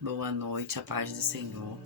Boa noite, a paz do Senhor.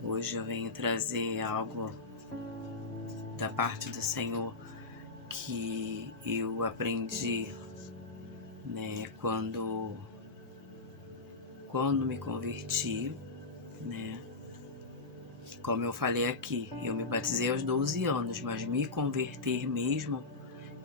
Hoje eu venho trazer algo da parte do Senhor que eu aprendi, né, quando me converti, né? Como eu falei aqui, eu me batizei aos 12 anos, mas me converter mesmo,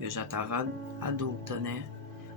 eu já estava adulta, né?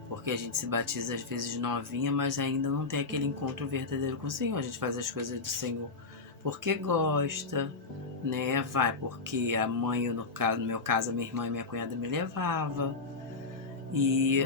Porque a gente se batiza às vezes novinha, mas ainda não tem aquele encontro verdadeiro com o Senhor. A gente faz as coisas do Senhor porque gosta, né? Vai porque a mãe, no meu caso, a minha irmã e minha cunhada me levava. E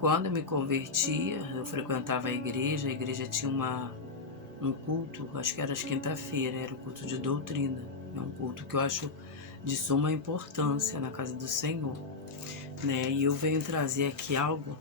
quando eu me convertia, eu frequentava a igreja tinha um culto, acho que era às quinta-feira, era o culto de doutrina. É um culto que eu acho de suma importância na casa do Senhor, né? E eu venho trazer aqui algo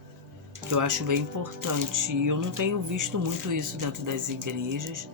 que eu acho bem importante. E eu não tenho visto muito isso dentro das igrejas.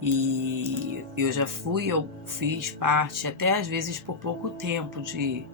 E eu fiz parte, até às vezes por pouco tempo, de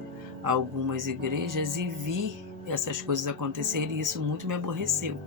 algumas igrejas e vi essas coisas acontecerem e isso muito me aborreceu,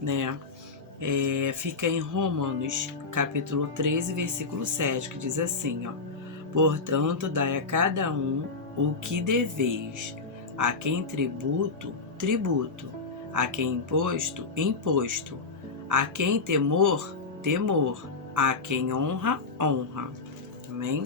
né? Fica em Romanos, capítulo 13, versículo 7, que diz assim, ó: portanto, dai a cada um o que deveis, a quem tributo, tributo, a quem imposto, imposto, a quem temor, temor, a quem honra, honra. Amém?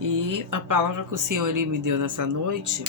E a palavra que o Senhor ele me deu nessa noite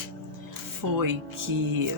foi que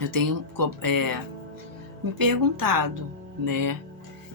eu tenho me perguntado, né,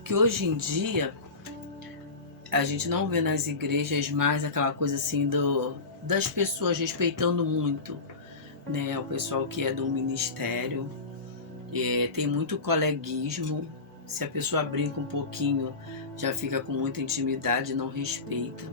que hoje em dia a gente não vê nas igrejas mais aquela coisa assim das pessoas respeitando muito, né, o pessoal que é do ministério. Tem muito coleguismo. Se a pessoa brinca um pouquinho, já fica com muita intimidade e não respeita.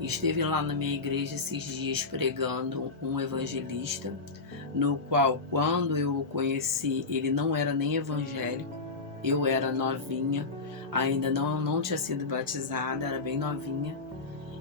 Esteve lá na minha igreja esses dias pregando um evangelista, no qual, quando eu o conheci, ele não era nem evangélico. Eu era novinha, ainda não tinha sido batizada, era bem novinha.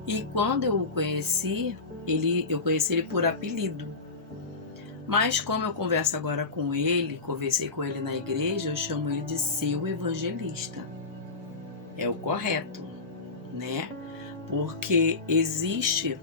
E quando eu o conheci, eu conheci ele por apelido. Mas como eu converso agora com ele, conversei com ele na igreja, eu chamo ele de seu evangelista. É o correto, né? Porque existe,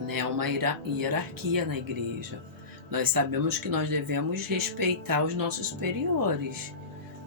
né, uma hierarquia na igreja. Nós sabemos que nós devemos respeitar os nossos superiores,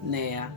né?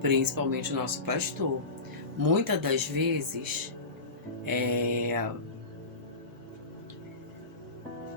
Principalmente o nosso pastor. Muitas das vezes,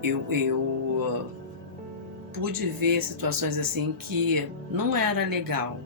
eu pude ver situações assim que não era legal.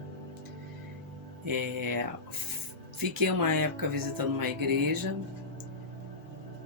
Fiquei uma época visitando uma igreja,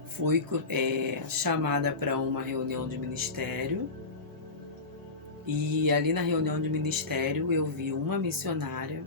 fui chamada para uma reunião de ministério, e ali na reunião de ministério eu vi uma missionária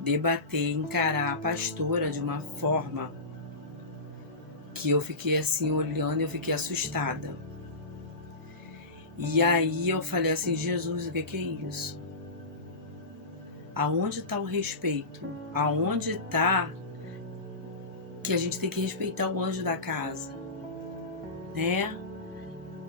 debater, encarar a pastora de uma forma que eu fiquei assim olhando e eu fiquei assustada. E aí eu falei assim, Jesus, o que é isso? Aonde está o respeito? Aonde está que a gente tem que respeitar o anjo da casa, né?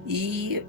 E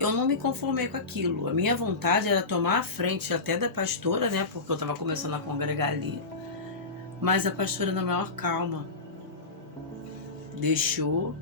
eu não me conformei com aquilo. A minha vontade era tomar a frente até da pastora, né? Porque eu estava começando a congregar ali. Mas a pastora, na maior calma, deixou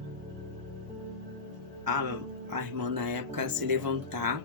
a irmã na época se levantar,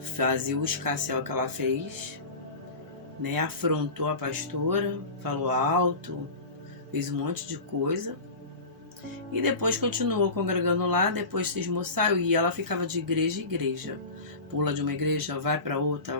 fazer o escarcéu que ela fez, né? Afrontou a pastora, falou alto, fez um monte de coisa. E depois continuou congregando lá, depois cismou, saiu e ela ficava de igreja em igreja. Pula de uma igreja, vai para outra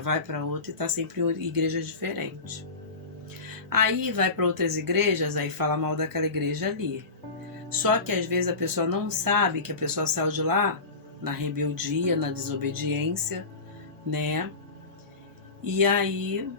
e tá sempre em igrejas diferentes. Aí vai para outras igrejas, aí fala mal daquela igreja ali. Só que às vezes a pessoa não sabe que a pessoa saiu de lá na rebeldia, na desobediência, né? E aí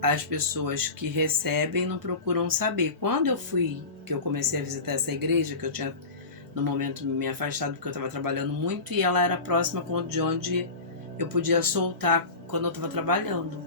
as pessoas que recebem não procuram saber. Quando que eu comecei a visitar essa igreja, que eu tinha no momento me afastado porque eu estava trabalhando muito, e ela era próxima de onde eu podia soltar quando eu estava trabalhando.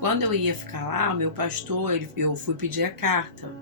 Quando eu ia ficar lá, o meu pastor, eu fui pedir a carta.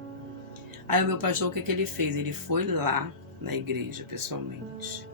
Aí o meu pastor, o que ele fez? Ele foi lá na igreja, pessoalmente.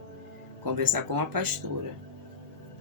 Conversar com a pastora.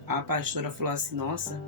A pastora falou assim, nossa,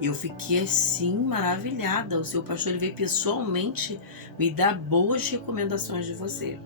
eu fiquei assim maravilhada. O seu pastor, ele veio pessoalmente me dar boas recomendações de você.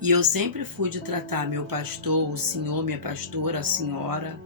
E eu sempre fui de tratar meu pastor, o senhor, minha pastora, a senhora.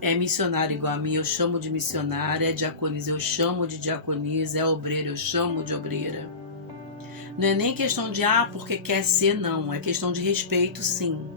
É missionário igual a mim, eu chamo de missionária. É diaconisa, eu chamo de diaconisa. É obreira, eu chamo de obreira. Não é nem questão de, porque quer ser, não. É questão de respeito, sim.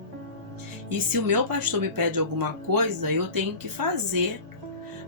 E se o meu pastor me pede alguma coisa, eu tenho que fazer.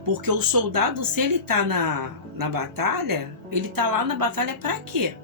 Porque o soldado, se ele tá na batalha, ele tá lá na batalha para quê?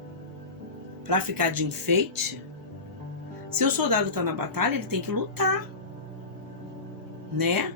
Para ficar de enfeite? Se o soldado tá na batalha, ele tem que lutar, né?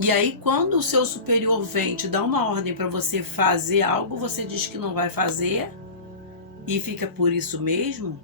E aí, quando o seu superior vem te dá uma ordem para você fazer algo, você diz que não vai fazer e fica por isso mesmo.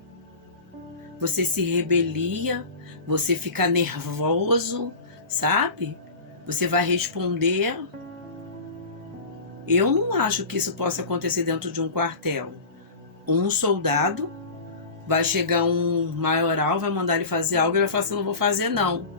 Você se rebelia, você fica nervoso, sabe? Você vai responder. Eu não acho que isso possa acontecer dentro de um quartel. Um soldado vai chegar um maioral, vai mandar ele fazer algo e ele vai falar assim, não vou fazer não.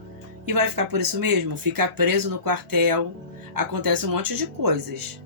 E vai ficar por isso mesmo, fica preso no quartel, acontece um monte de coisas.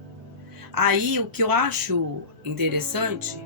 Aí o que eu acho interessante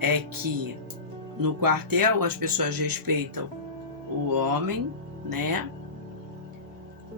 é que no quartel as pessoas respeitam o homem, né?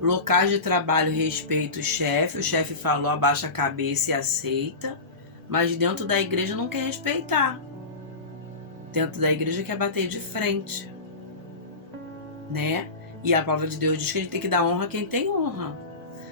Locais de trabalho respeita o chefe falou, abaixa a cabeça e aceita, mas dentro da igreja não quer respeitar. Dentro da igreja quer bater de frente, né? E a palavra de Deus diz que a gente tem que dar honra a quem tem honra.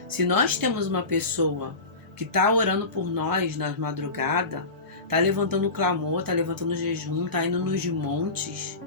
Se nós temos uma pessoa que está orando por nós nas madrugadas, está levantando clamor, está levantando jejum, está indo nos montes,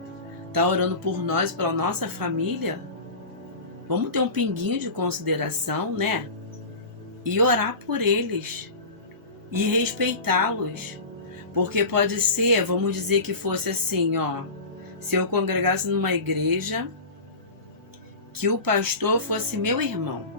está orando por nós, pela nossa família, vamos ter um pinguinho de consideração, né? E orar por eles. E respeitá-los. Porque pode ser, vamos dizer que fosse assim, se eu congregasse numa igreja, que o pastor fosse meu irmão.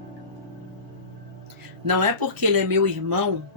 Não é porque ele é meu irmão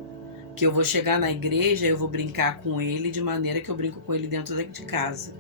que eu vou chegar na igreja e eu vou brincar com ele de maneira que eu brinco com ele dentro de casa.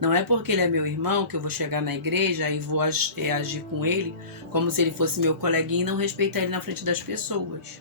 Não é porque ele é meu irmão que eu vou chegar na igreja e vou agir com ele como se ele fosse meu coleguinha e não respeitar ele na frente das pessoas.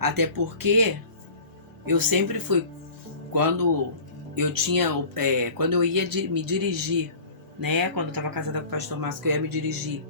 Até porque eu sempre fui, quando eu ia me dirigir, né? Quando eu estava casada com o pastor Márcio, que eu ia me dirigir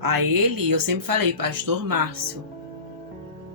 a ele, eu sempre falei, pastor Márcio.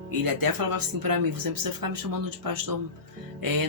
Ele até falava assim pra mim, você não precisa ficar me chamando de pastor.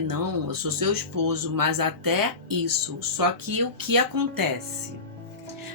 Não, eu sou seu esposo, mas até isso. Só que o que acontece?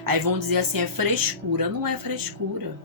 Aí vão dizer assim, é frescura. Não é frescura.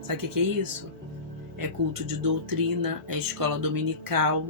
Sabe o que é isso? É culto de doutrina, é escola dominical.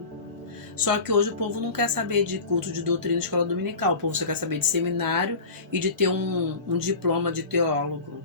Só que hoje o povo não quer saber de culto de doutrina e escola dominical. O povo só quer saber de seminário e de ter um diploma de teólogo.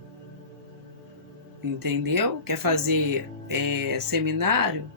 Entendeu? Quer fazer seminário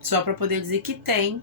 só para poder dizer que tem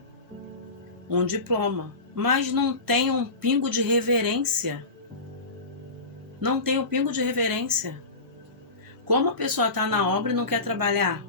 um diploma. Mas não tem um pingo de reverência. Não tem um pingo de reverência. Como a pessoa está na obra e não quer trabalhar?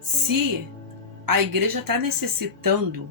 Se a igreja está necessitando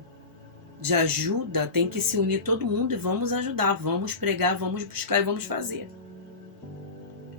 de ajuda, tem que se unir todo mundo e vamos ajudar, vamos pregar, vamos buscar e vamos fazer.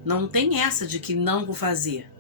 Não tem essa de que não vou fazer.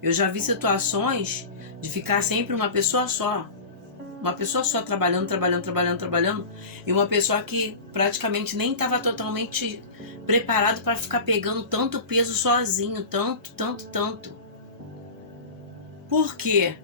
Eu já vi situações de ficar sempre uma pessoa só. Uma pessoa só trabalhando, e uma pessoa que praticamente nem estava totalmente preparado para ficar pegando tanto peso sozinho, tanto. Por quê?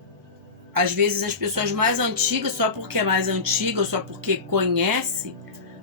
Às vezes as pessoas mais antigas, só porque é mais antiga ou só porque conhece,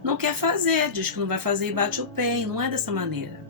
não quer fazer, diz que não vai fazer e bate o pé, e não é dessa maneira.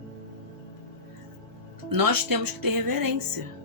Nós temos que ter reverência.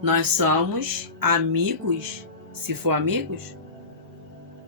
Nós somos amigos, se for amigos,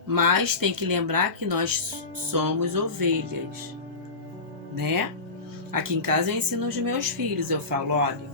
mas tem que lembrar que nós somos ovelhas, né? Aqui em casa eu ensino os meus filhos, eu falo, olha,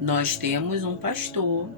nós temos um pastor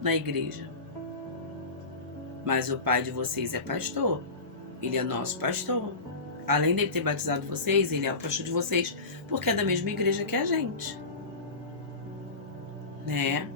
na igreja, mas o pai de vocês é pastor, ele é nosso pastor. Além dele ter batizado vocês, ele é o pastor de vocês, porque é da mesma igreja que a gente, né?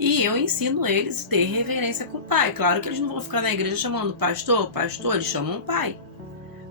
E eu ensino eles a ter reverência com o pai. Claro que eles não vão ficar na igreja chamando pastor, pastor, eles chamam pai.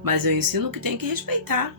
Mas eu ensino que tem que respeitar.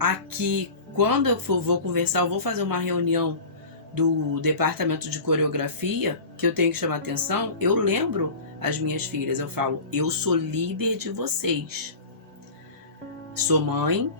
Aqui, quando eu vou conversar, eu vou fazer uma reunião do departamento de coreografia, que eu tenho que chamar atenção, eu lembro as minhas filhas, eu falo, eu sou líder de vocês. Sou mãe,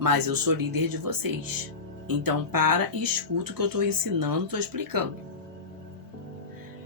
mas eu sou líder de vocês. Então, para e escuta o que eu estou ensinando, estou explicando.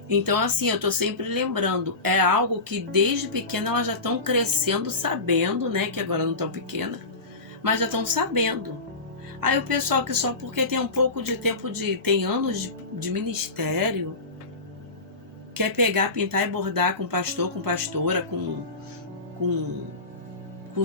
Então, assim, eu estou sempre lembrando. É algo que desde pequena elas já estão crescendo, sabendo, né? Que agora não estão pequenas, mas já estão sabendo. Aí o pessoal que só porque tem um pouco de tempo, tem anos de ministério, quer pegar, pintar e bordar com pastor, com pastora, com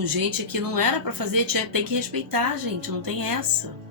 gente que não era para fazer, tem que respeitar, gente, não tem essa.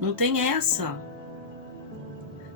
Não tem essa.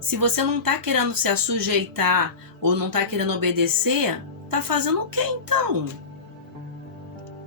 Se você não tá querendo se assujeitar ou não tá querendo obedecer, tá fazendo o quê então?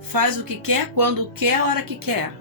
Faz o que quer, quando quer, a hora que quer.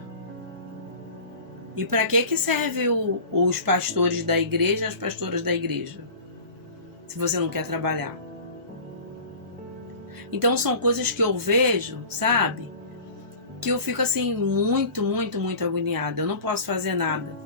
E para que serve os pastores da igreja e as pastoras da igreja? Se você não quer trabalhar. Então são coisas que eu vejo, sabe? Que eu fico assim muito, muito, muito agoniada. Eu não posso fazer nada.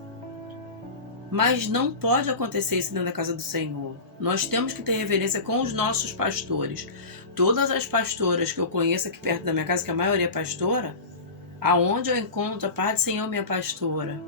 Mas não pode acontecer isso dentro da casa do Senhor. Nós temos que ter reverência com os nossos pastores. Todas as pastoras que eu conheço aqui perto da minha casa, que a maioria é pastora, aonde eu encontro a paz do Senhor, minha pastora.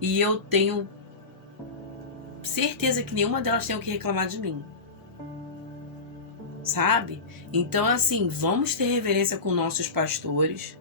E eu tenho certeza que nenhuma delas tem o que reclamar de mim. Sabe? Então, assim, vamos ter reverência com nossos pastores.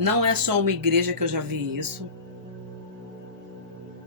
Não é só uma igreja que eu já vi isso.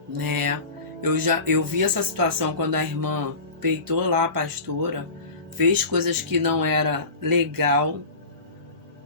Né? Eu vi essa situação quando a irmã peitou lá a pastora, fez coisas que não era legal,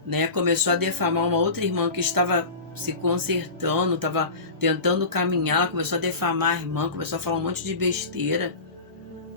né? Começou a defamar uma outra irmã que estava se consertando, estava tentando caminhar, ela começou a defamar a irmã, começou a falar um monte de besteira,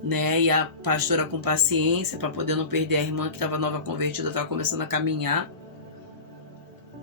né? E a pastora, com paciência para poder não perder a irmã que estava nova convertida, estava começando a caminhar.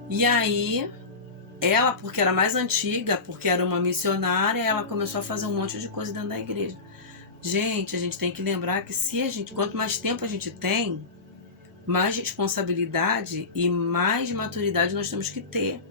E aí ela, porque era mais antiga, porque era uma missionária, ela começou a fazer um monte de coisa dentro da igreja. Gente, a gente tem que lembrar que quanto mais tempo a gente tem, mais responsabilidade e mais maturidade nós temos que ter.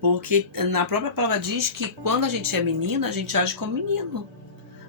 Porque na própria palavra diz que quando a gente é menino, a gente age como menino.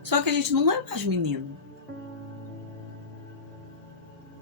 Só que a gente não é mais menino.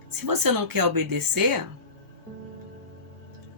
Se você não quer obedecer,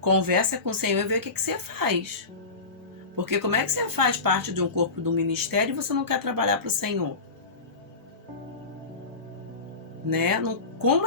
conversa com o Senhor e vê o que você faz. Porque como é que você faz parte de um corpo do ministério e você não quer trabalhar para o Senhor? Né? Como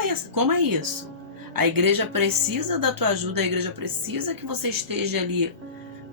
é isso? A igreja precisa da tua ajuda, a igreja precisa que você esteja ali,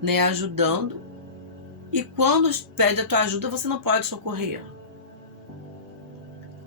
né, ajudando. E quando pede a tua ajuda, você não pode socorrer.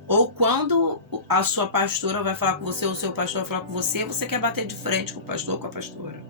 Ou quando a sua pastora vai falar com você, ou o seu pastor vai falar com você, você quer bater de frente com o pastor ou com a pastora.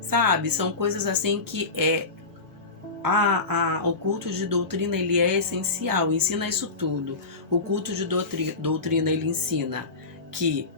Sabe? São coisas assim que o culto de doutrina, ele é essencial, ensina isso tudo. O culto de doutrina, ele ensina que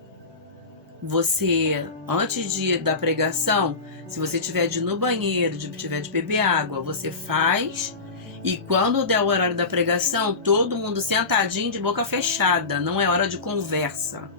você, antes da pregação, se você tiver de ir no banheiro, tiver de beber água, você faz. E quando der o horário da pregação, todo mundo sentadinho de boca fechada. Não é hora de conversa.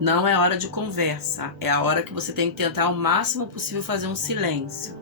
Não é hora de conversa. É a hora que você tem que tentar o máximo possível fazer um silêncio.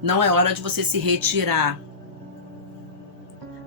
Não é hora de você se retirar.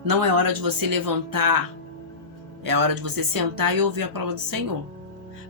Não é hora de você levantar. É hora de você sentar e ouvir a palavra do Senhor.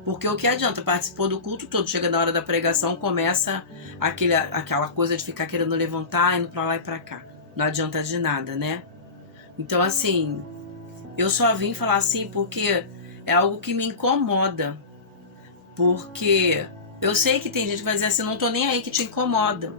Porque o que adianta? Participou do culto todo, chega na hora da pregação, começa aquela coisa de ficar querendo levantar, indo pra lá e pra cá. Não adianta de nada, né? Então, assim, eu só vim falar assim porque é algo que me incomoda. Porque eu sei que tem gente que vai dizer assim, não tô nem aí, que te incomoda.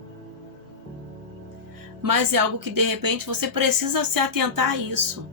Mas é algo que, de repente, você precisa se atentar a isso.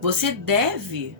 Você deve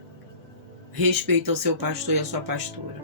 respeitar o seu pastor e a sua pastora.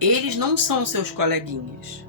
Eles não são seus coleguinhas.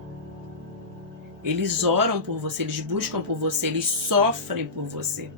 Eles oram por você, eles buscam por você, eles sofrem por você.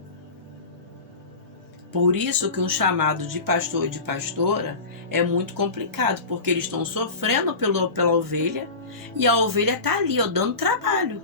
Por isso que um chamado de pastor e de pastora é muito complicado, porque eles estão sofrendo pela ovelha e a ovelha está ali, ó, dando trabalho.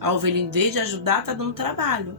A ovelha, em vez de ajudar, está dando trabalho.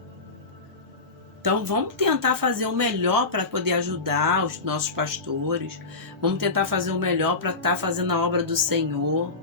Então vamos tentar fazer o melhor para poder ajudar os nossos pastores. Vamos tentar fazer o melhor para estar fazendo a obra do Senhor.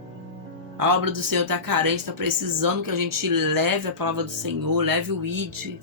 A obra do Senhor está carente, está precisando que a gente leve a palavra do Senhor, leve o ID,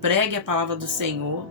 pregue a palavra do Senhor.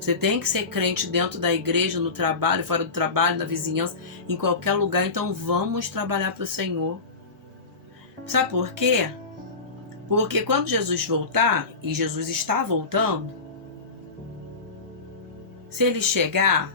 Você tem que ser crente dentro da igreja, no trabalho, fora do trabalho, na vizinhança, em qualquer lugar. Então vamos trabalhar para o Senhor. Sabe por quê? Porque quando Jesus voltar, e Jesus está voltando, se ele chegar,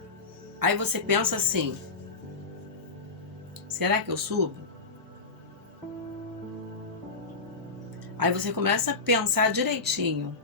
aí você pensa assim, será que eu subo? Aí você começa a pensar direitinho.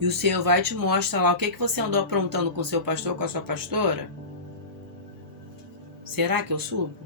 E o Senhor vai te mostrar lá o que você andou aprontando com o seu pastor, com a sua pastora. Será que eu subo?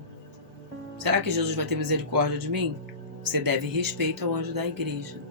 Será que Jesus vai ter misericórdia de mim? Você deve respeito ao anjo da igreja.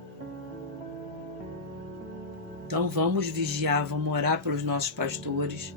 Então vamos vigiar, vamos orar pelos nossos pastores.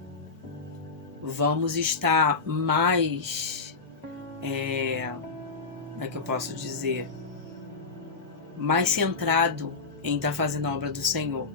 Vamos estar mais, como é que eu posso dizer? Mais centrado em estar fazendo a obra do Senhor.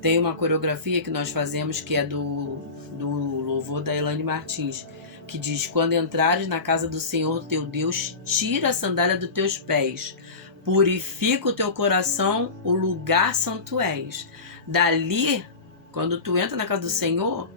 Tem uma coreografia que nós fazemos que é do louvor da Elaine Martins, que diz: quando entrares na casa do Senhor teu Deus, tira a sandália dos teus pés, purifica o teu coração, o lugar santo és. Dali, quando tu entra na casa do Senhor,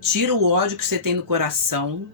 tira o ódio que você tem no coração,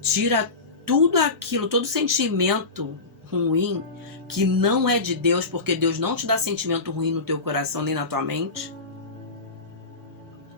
tira tudo aquilo, todo sentimento ruim que não é de Deus, porque Deus não te dá sentimento ruim no teu coração nem na tua mente.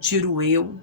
Tira o eu,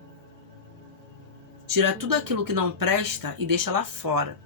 tira tudo aquilo que não presta e deixa lá fora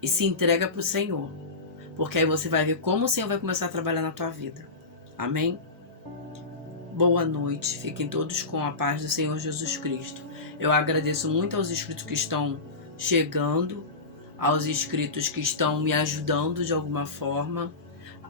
e se entrega para o Senhor, porque aí você vai ver como o Senhor vai começar a trabalhar na tua vida. Amém? Boa noite, fiquem todos com a paz do Senhor Jesus Cristo. Eu agradeço muito aos inscritos que estão chegando, aos inscritos que estão me ajudando de alguma forma,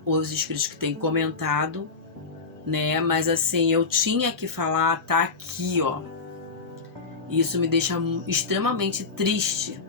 os inscritos que têm comentado, né? Mas assim, eu tinha que falar, tá aqui, ó. Isso me deixa extremamente triste.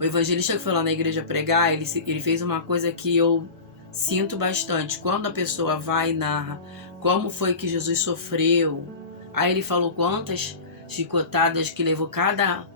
O evangelista que foi lá na igreja pregar, ele fez uma coisa que eu sinto bastante. Quando a pessoa vai e narra como foi que Jesus sofreu, aí ele falou quantas chicotadas que levou cada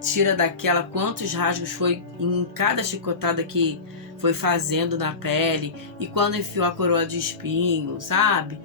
tira daquela, quantos rasgos foi em cada chicotada que foi fazendo na pele, e quando enfiou a coroa de espinho, sabe?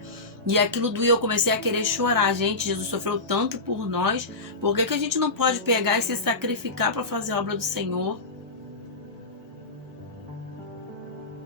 E aquilo doeu, eu comecei a querer chorar. Gente, Jesus sofreu tanto por nós, por que a gente não pode pegar e se sacrificar para fazer a obra do Senhor?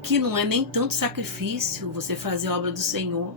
Que não é nem tanto sacrifício você fazer a obra do Senhor.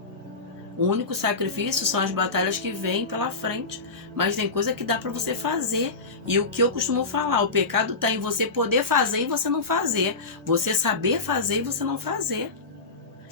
O único sacrifício são as batalhas que vêm pela frente. Mas tem coisa que dá para você fazer. E o que eu costumo falar, o pecado está em você poder fazer e você não fazer. Você saber fazer e você não fazer.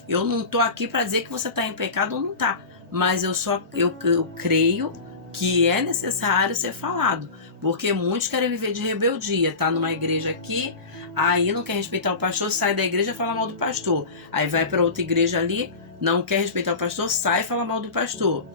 Eu não estou aqui para dizer que você está em pecado ou não está. Mas eu creio que é necessário ser falado. Porque muitos querem viver de rebeldia. Tá numa igreja aqui, aí não quer respeitar o pastor, sai da igreja e fala mal do pastor. Aí vai para outra igreja ali, não quer respeitar o pastor, sai e fala mal do pastor.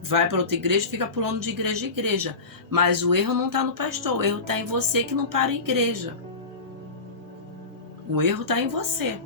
Vai para outra igreja e fica pulando de igreja em igreja. Mas o erro não está no pastor, o erro está em você que não para a igreja. O erro está em você.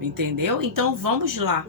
Entendeu? Então vamos lá.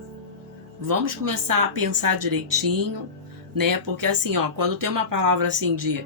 Vamos começar a pensar direitinho, né? Porque assim, ó, quando tem uma palavra assim de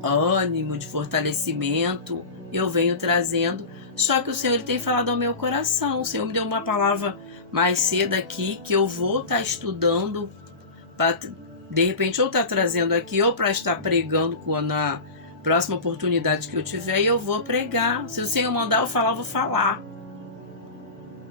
ânimo, de fortalecimento, eu venho trazendo. Só que o Senhor, ele tem falado ao meu coração. O Senhor me deu uma palavra mais cedo aqui, que eu vou estar estudando, para de repente ou estar trazendo aqui, ou para estar pregando na próxima oportunidade que eu tiver, e eu vou pregar. Se o Senhor mandar eu falar, eu vou falar.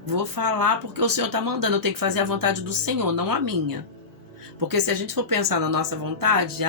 Vou falar porque o Senhor está mandando. Eu tenho que fazer a vontade do Senhor, não a minha. Porque se a gente for pensar na nossa vontade,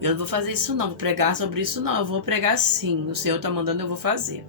eu não vou fazer isso não, vou pregar sobre isso não, eu vou pregar sim. O Senhor está mandando, eu vou fazer.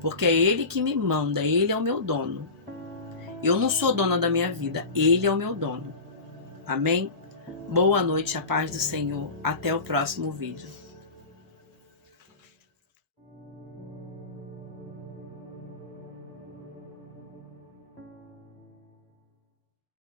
Porque é Ele que me manda, Ele é o meu dono. Eu não sou dona da minha vida, Ele é o meu dono. Amém? Boa noite, a paz do Senhor. Até o próximo vídeo.